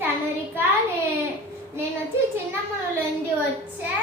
తనురిక నేను వచ్చి చిన్నమ్మలో నుండి వచ్చే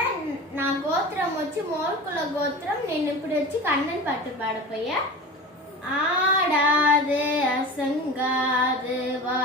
నా గోత్రం వచ్చి మోర్కుల గోత్రం. నేను ఇప్పుడు వచ్చి కన్నన్ పట్టు పాడపోయా. ஆடாது அசங்காது வா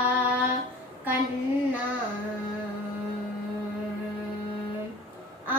கண்ணா,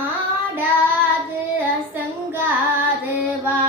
ஆடாது அசங்காது வா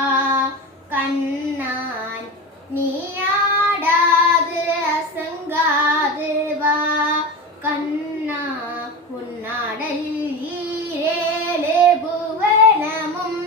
கண்ணா, நீ ஆடாது அசங்காது வா கண்ணா, உன்னாடல் ஈரேழு புவனமும்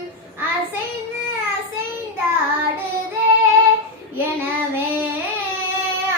அசைந்து அசைந்தாடுதே, எனவே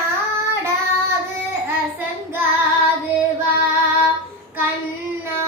ஆடாது அசங்காது வா கண்ணா,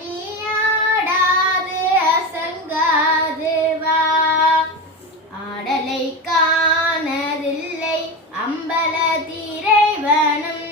நீ ஆடாது அசங்காது வா. ஆடலை காணதில்லை அம்பல திரைவனம்,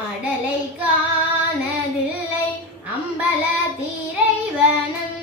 ஆடலை காணதில்லை அம்பல திரைவனம்,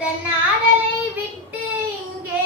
தன் ஆடலை விட்டு இங்கே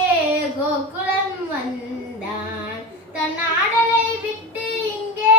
கோகுலம் வந்தான், தன் ஆடலை விட்டு இங்கே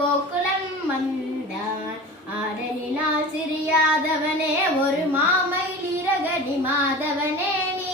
கோகுலம் வந்தான். ஆடலினால் சிறியாதவனே ஒரு மாமயில் இறகடி மாதவனே நீ,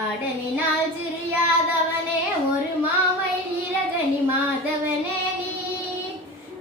ஆடலினால் சிறியாதவனே ஒரு மாமயில் இறகடி மாதவனே நீ,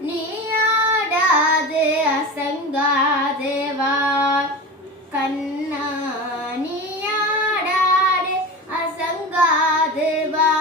நீ ஆடாது அசங்காது வா கண்ணா, நீ ஆடாது அசங்காது வா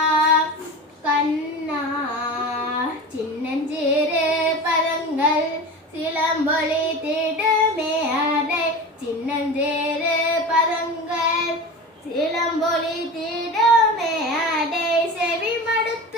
கண்ணா. சின்னஞ்சிறு பதங்கள் சிலம்பொலி திடுமே அதை, சின்னஞ்சிறு பதங்கள் சிலம்பொலி திடுமே அதை, செவி மடுத்த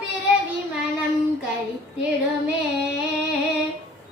பிறவி மனம் கழித்திடுமே,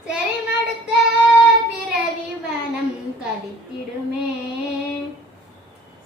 செவி மடுத்த பிறவி மனம் கழித்திடுமே.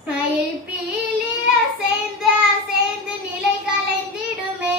மயில் பீலி அசைந்து அசைந்து நிலை கலைந்திடுமே,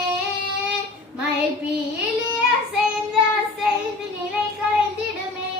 மயில் பீலி அசைந்து அசைந்து நிலை கலைந்திடுமே,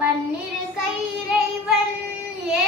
பன்னிரு கையிறைவன்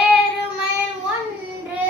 ஏறுமயில் ஒன்று,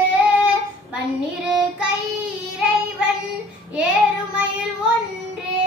பன்னிரு கையிறைவன் ஏறுமயில் ஒன்று,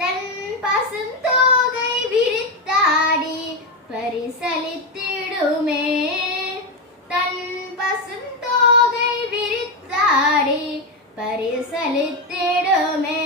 தன் பசுந்தோகை விரித்தாடி பரிசளித்திடுமே, தன் பசுந்தோகை விரித்தாடி பரிசளித்திடுமே.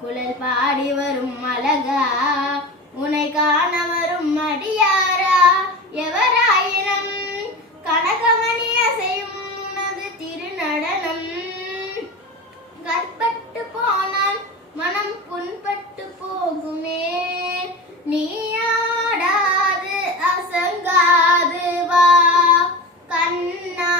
குழல் பாடி வரும் அழகா உனை காண வரும் அடியாரா எவராயினும் கனகமணி அசையும் உனது திருநடனம்,